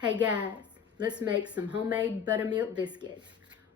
Hey guys, let's make some homemade buttermilk biscuits.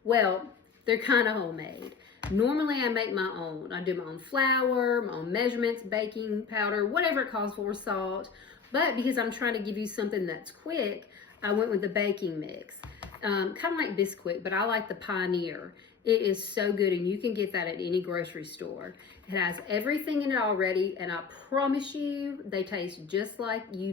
Well, they're kind of homemade. Normally I make my own. I do my own flour, my own measurements, baking powder, whatever it calls for, salt. But because I'm trying to give you something that's quick, I went with the baking mix. Kind of like Bisquick, but I like the Pioneer. It is so good, and you can get that at any grocery store. It has everything in it already, and I promise you, they taste just like you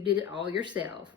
did it all yourself.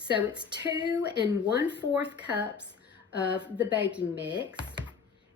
So it's 2 1/4 cups of the baking mix,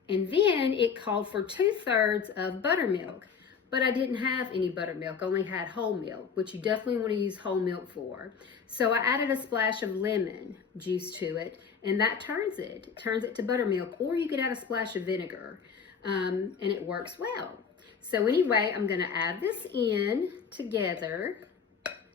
and then it called for 2/3 of buttermilk, but I didn't have any buttermilk, I only had whole milk, which you definitely want to use whole milk for. So I added a splash of lemon juice to it, and that turns it to buttermilk, or you could add a splash of vinegar, and it works well. So anyway, I'm gonna add this in together.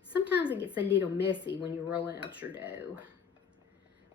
Sometimes it gets a little messy when you're rolling out your dough,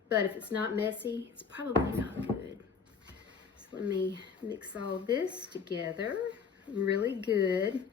but if it's not messy, it's probably not good. So let me mix all this together really good.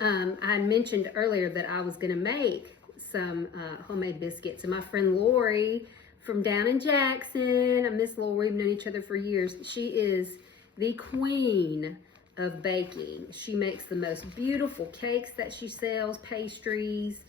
I mentioned earlier that I was gonna make some homemade biscuits, and my friend Lori from down in Jackson, I miss Lori, we've known each other for years. She is the queen of baking. She makes the most beautiful cakes that she sells, pastries.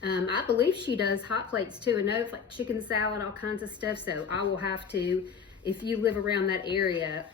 I believe she does hot plates too. I know it's like chicken salad, all kinds of stuff. So I will have to, if you live around that area,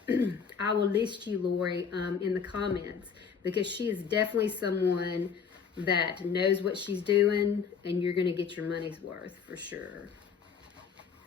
I will list you, Lori, in the comments, because she is definitely someone that knows what she's doing, and you're gonna get your money's worth for sure.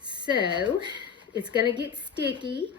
So it's gonna get sticky.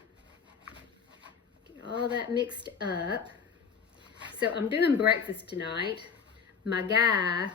Get all that mixed up. So I'm doing breakfast tonight. My guy,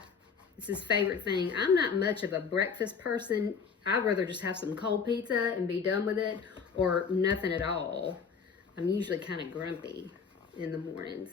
it's his favorite thing. I'm not much of a breakfast person. I'd rather just have some cold pizza and be done with it, or nothing at all. I'm usually kind of grumpy in the mornings.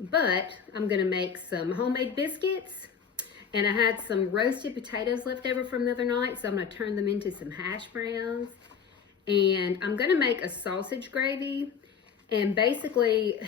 But I'm gonna make some homemade biscuits, and I had some roasted potatoes left over from the other night, so I'm gonna turn them into some hash browns. And I'm gonna make a sausage gravy, and basically,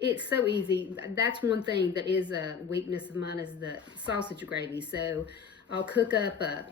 it's so easy. That's one thing that is a weakness of mine, is the sausage gravy. So I'll cook up a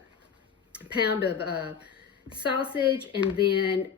pound of sausage, and then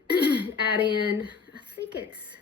add in, I think it's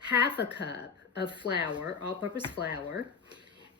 1/2 cup of flour, all-purpose flour,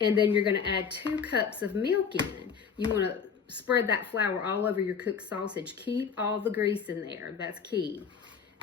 and then you're gonna add 2 cups of milk in. You wanna spread that flour all over your cooked sausage. Keep all the grease in there, that's key.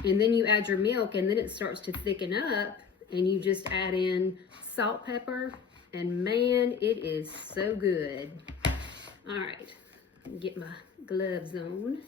And then you add your milk, and then it starts to thicken up, and you just add in salt, pepper, and man, it is so good. All right, get my gloves on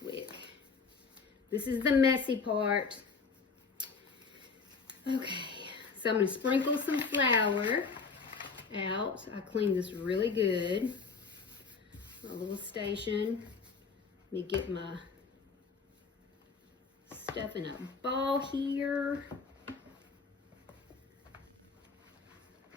quick. This is the messy part. Okay, so I'm gonna sprinkle some flour out. I cleaned this really good. My little station. Let me get my stuff in a ball here.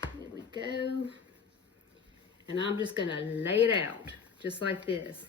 There we go. And I'm just gonna lay it out just like this.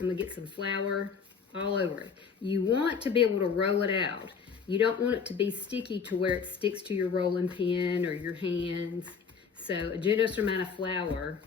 I'm gonna get some flour all over it. You want to be able to roll it out. You don't want it to be sticky to where it sticks to your rolling pin or your hands. So a generous amount of flour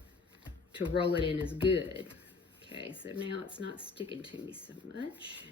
to roll it in is good. Okay, so now it's not sticking to me so much.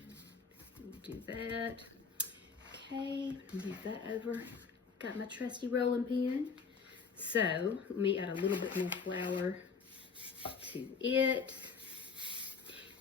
Do that. Okay, move that over. Got my trusty rolling pin. So let me add a little bit more flour to it.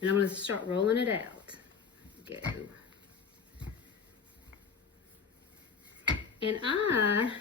And I'm gonna start rolling it out. Go. And I'm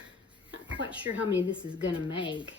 not quite sure how many this is gonna make,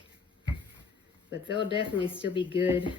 but they'll definitely still be good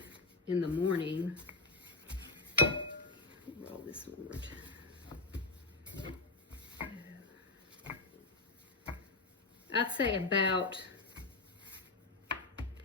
in the morning. Roll this one more time. I'd say about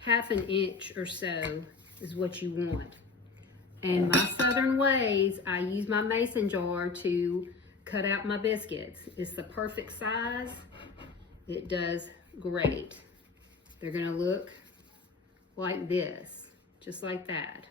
1/2 inch or so is what you want. And my southern ways, I use my mason jar to cut out my biscuits. It's the perfect size. It does great. They're gonna look like this, just like that.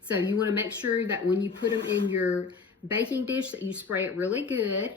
So you wanna make sure that when you put them in your baking dish that you spray it really good.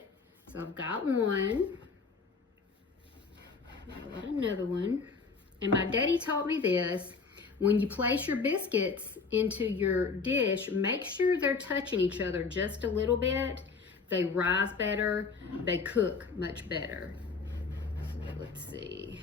So I've got one. I've got another one. And my daddy taught me this. When you place your biscuits into your dish, make sure they're touching each other just a little bit. They rise better, they cook much better. So let's see.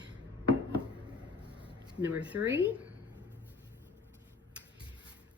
Number 3.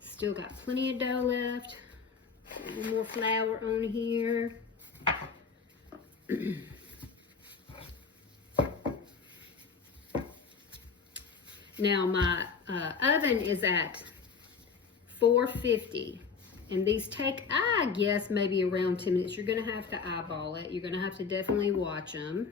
Still got plenty of dough left. A little more flour on here. Now my oven is at 450, and these take, I guess, maybe around 10 minutes. You're gonna have to eyeball it. You're gonna have to definitely watch them.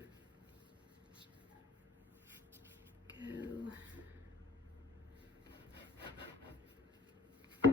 Go.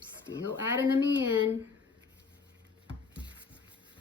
Still adding them in.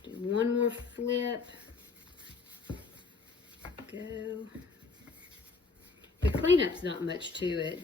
Do one more flip. Go. The cleanup's not much to it.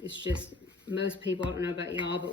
It's just, most people, I don't know about y'all, but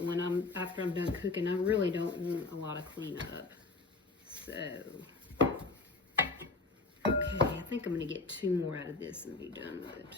after I'm done cooking, I really don't want a lot of cleanup. So, okay, I think I'm gonna get 2 more out of this and be done with it.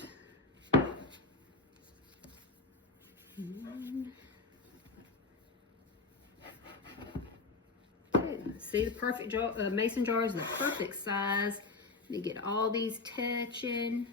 Okay, see the perfect jar, mason jar is the perfect size. Let me get all these touching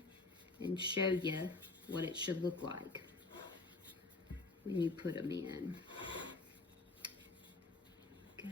and show you what it should look like when you put them in. Go.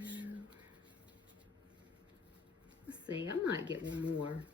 Let's see, I might get one more.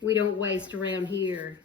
We don't waste around here.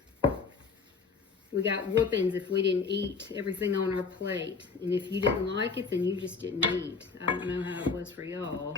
We got whoopings if we didn't eat everything on our plate. And if you didn't like it, then you just didn't eat. I don't know how it was for y'all.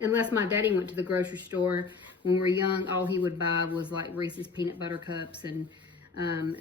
Unless my daddy went to the grocery store when we were young, all he would buy was like Reese's peanut butter cups and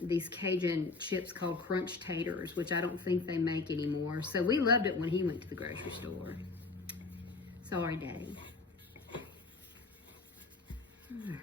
these Cajun chips called Crunch Taters, which I don't think they make anymore. So we loved it when he went to the grocery store. Sorry, Daddy. All right.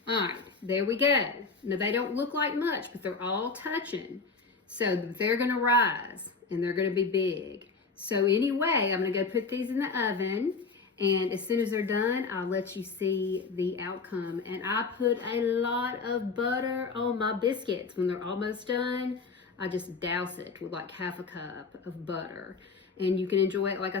All right, there we go. Now they don't look like much, but they're all touching. So they're gonna rise and they're gonna be big. So anyway, I'm gonna go put these in the oven, and as soon as they're done, I'll let you see the outcome. And I put a lot of butter on my biscuits. When they're almost done, I just douse it with like half a cup of butter. And you can enjoy it, like I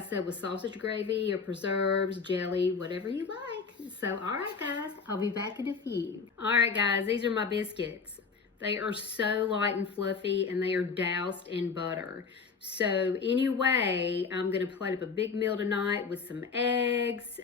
said, with sausage gravy or preserves, jelly, whatever you like. So, all right, guys, I'll be back in a few. All right, guys, these are my biscuits. They are so light and fluffy, and they are doused in butter. So anyway, I'm gonna plate up a big meal tonight with some eggs,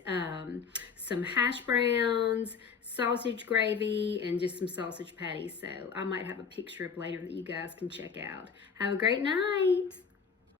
some hash browns, sausage gravy, and just some sausage patties. So I might have a picture up later that you guys can check out. Have a great night.